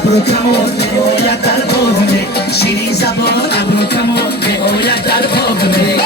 ابرو کمون باید در بغمه شیرین زبان ابرو کمون باید در بغمه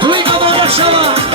توی مبارک شما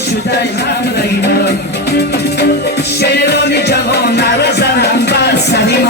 شده هم رایمان شیران جوان نرزنم بر سری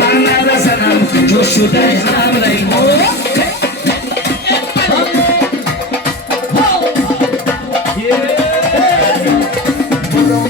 من نرزنم کجا شده هم رایمان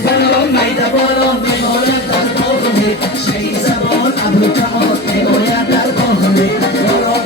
باران میده باران میباید در باغمه شیرین زبان ابرو کمان میباید در باغمه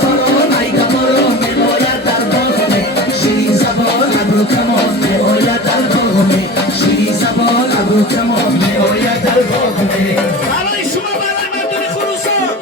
باران میده باران میباید در باغمه شیرین زبان ابرو کمان میباید در باغمه شیرین زبان ابرو کمان میباید در باغمه برای شما برای مردم خروسان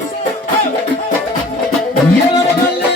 یه بار بله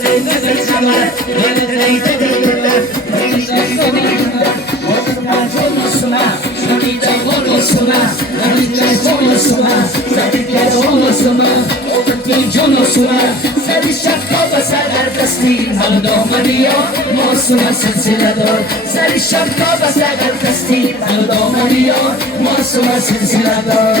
سری شبکا و سگر کستی مردامانی ها ماسوم سلسله دار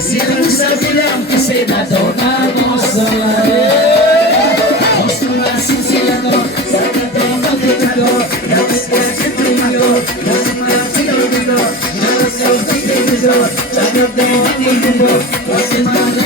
Silang sa bilang kasi na daw na mosola. Mosola sisilano, sa katong magkikado, dapat ka sipimago, dapat mga sinulbigo, dapat ka sipimago, dapat ka sipimago, dapat mga